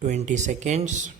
20 seconds.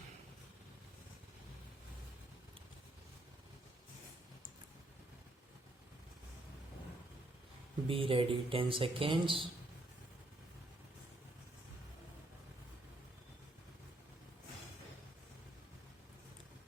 Be ready. 10 seconds.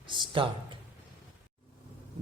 Start.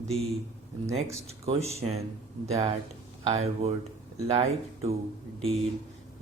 The next question that I would like to deal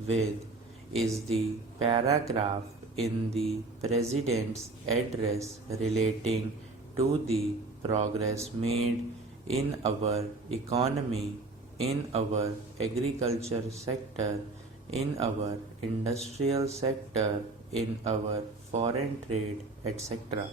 with is the paragraph in the President's address relating to the progress made in our economy, in our agriculture sector, in our industrial sector, in our foreign trade, etc.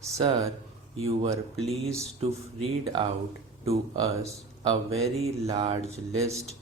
Sir, you were pleased to read out to us a very large list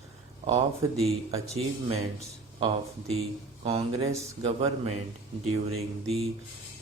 of the achievements of the Congress government during the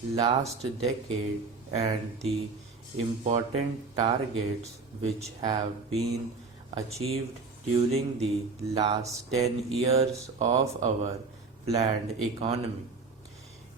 last decade and the important targets which have been achieved during the last 10 years of our planned economy.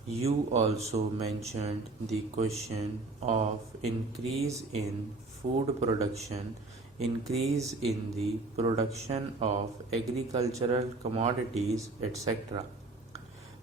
You also mentioned the question of increase in food production, increase in the production of agricultural commodities, etc.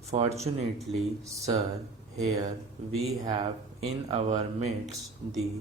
Fortunately, sir, here we have in our midst the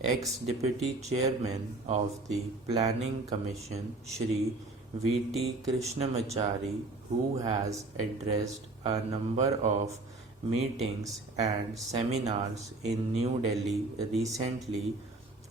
ex-deputy chairman of the Planning Commission, Shri V.T. Krishnamachari, who has addressed a number of meetings and seminars in New Delhi recently,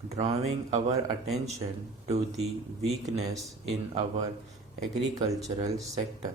drawing our attention to the weakness in our agricultural sector.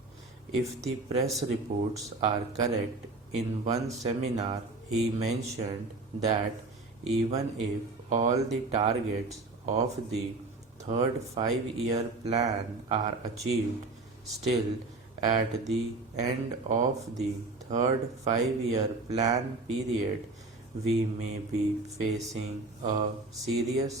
If the press reports are correct, in one seminar he mentioned that even if all the targets of the third 5-year plan are achieved, still at the end of the third 5-year plan period, we may be facing a serious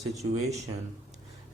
situation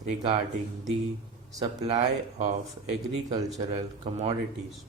regarding the supply of agricultural commodities.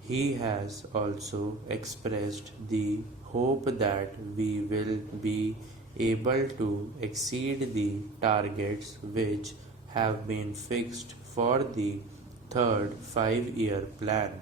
He has also expressed the hope that we will be able to exceed the targets which have been fixed for the third 5-year plan.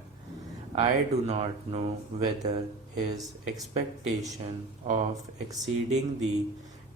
I do not know whether his expectation of exceeding the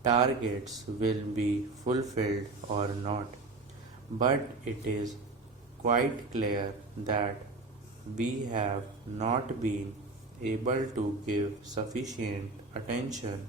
targets will be fulfilled or not, but it is quite clear that we have not been able to give sufficient attention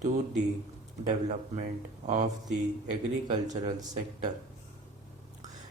to the development of the agricultural sector.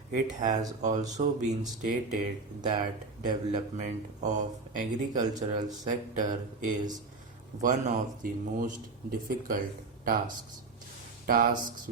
It has also been stated that development of agricultural sector is one of the most difficult tasks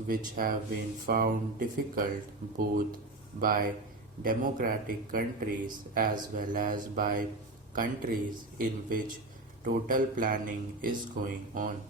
which have been found difficult both by democratic countries as well as by countries in which total planning is going on.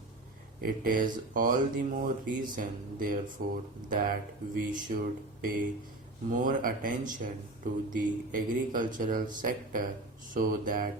It is all the more reason, therefore, that we should pay more attention to the agricultural sector so that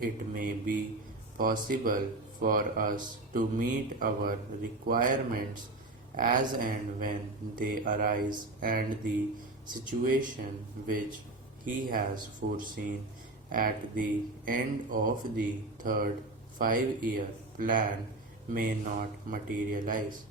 it may be possible for us to meet our requirements as and when they arise, and the situation which he has foreseen at the end of the third 5-year plan may not materialize.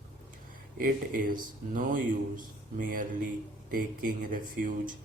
It is no use merely taking refuge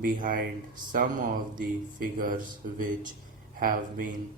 behind some of the figures which have been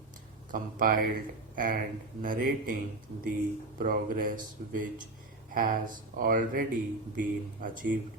compiled and narrating the progress which has already been achieved.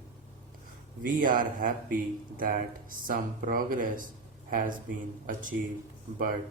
We are happy that some progress has been achieved, but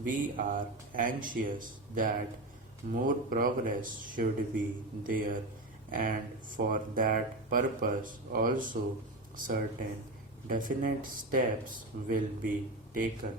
we are anxious that more progress should be there, and for that purpose also certain definite steps will be taken.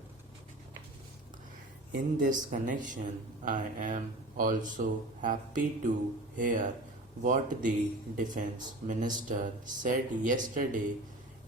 In this connection, I am also happy to hear what the Defense Minister said yesterday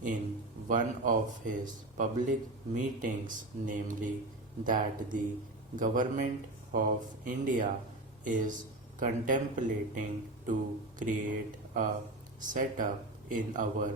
in one of his public meetings, namely that the Government of India is contemplating to create a setup in our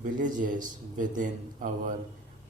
villages within our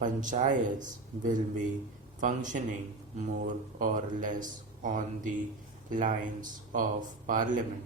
panchayats will be functioning more or less on the lines of parliament.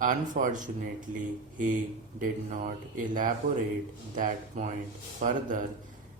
Unfortunately, he did not elaborate that point further,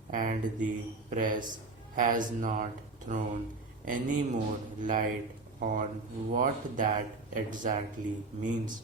and the press has not thrown any more light on what that exactly means.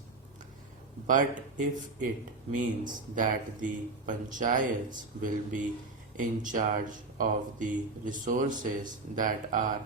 But if it means that the panchayats will be in charge of the resources that are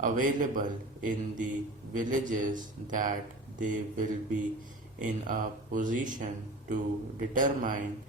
available in the villages, that they will be in a position to determine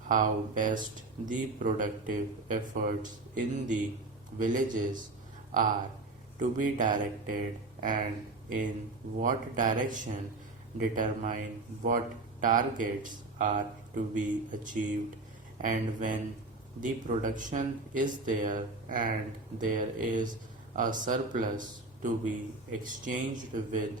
how best the productive efforts in the villages are to be directed, and in what direction determine what targets are to be achieved, and when the production is there and there is a surplus to be exchanged with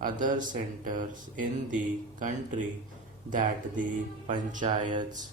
other centers in the country, that the panchayats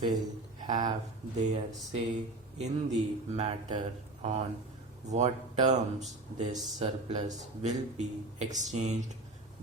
will have their say in the matter on what terms this surplus will be exchanged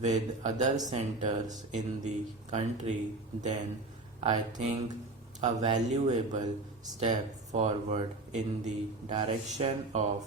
with other centers in the country, then I think a valuable step forward in the direction of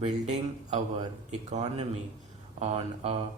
building our economy on a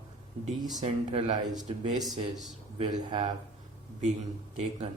decentralized basis will have been taken.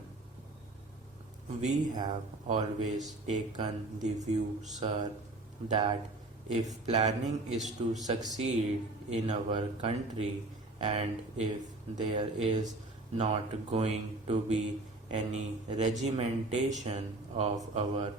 We have always taken the view, sir, that if planning is to succeed in our country, and if there is not going to be any regimentation of our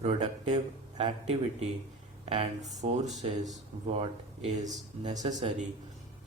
productive activity and forces, what is necessary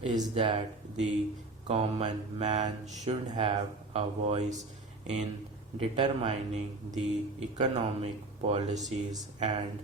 is that the common man should have a voice in determining the economic policies and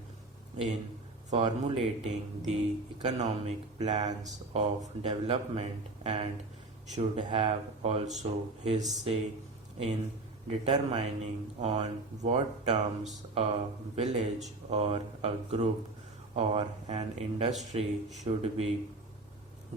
in formulating the economic plans of development, and should have also his say in determining on what terms a village or a group or an industry should be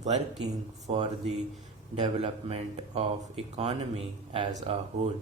working for the development of economy as a whole.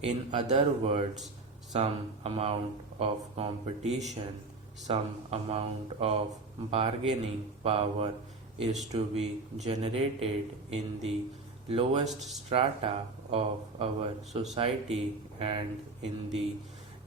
In other words, some amount of competition, some amount of bargaining power is to be generated in the lowest strata of our society and in the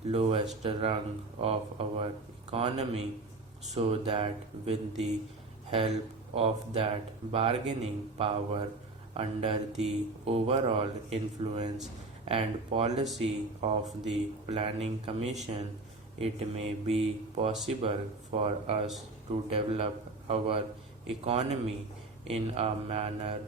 lowest rung of our economy, so that with the help of that bargaining power, under the overall influence and policy of the Planning Commission, it may be possible for us to develop our economy in a manner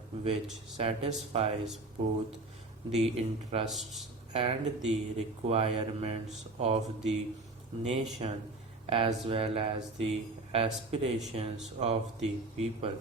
which satisfies both the interests and the requirements of the nation as well as the aspirations of the people.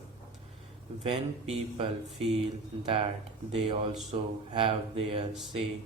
When people feel that they also have their say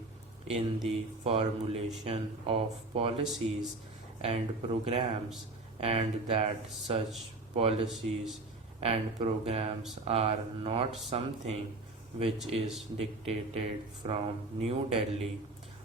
in the formulation of policies and programs, and that such policies and programs are not something which is dictated from New Delhi,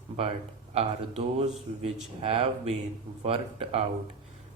but are those which have been worked out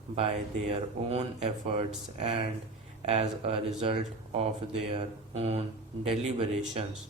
by their own efforts and as a result of their own deliberations.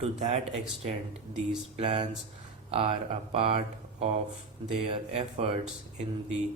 To that extent, these plans are a part of their efforts in the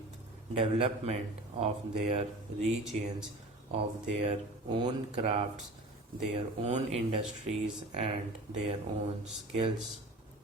development of their regions, of their own crafts, their own industries, and their own skills.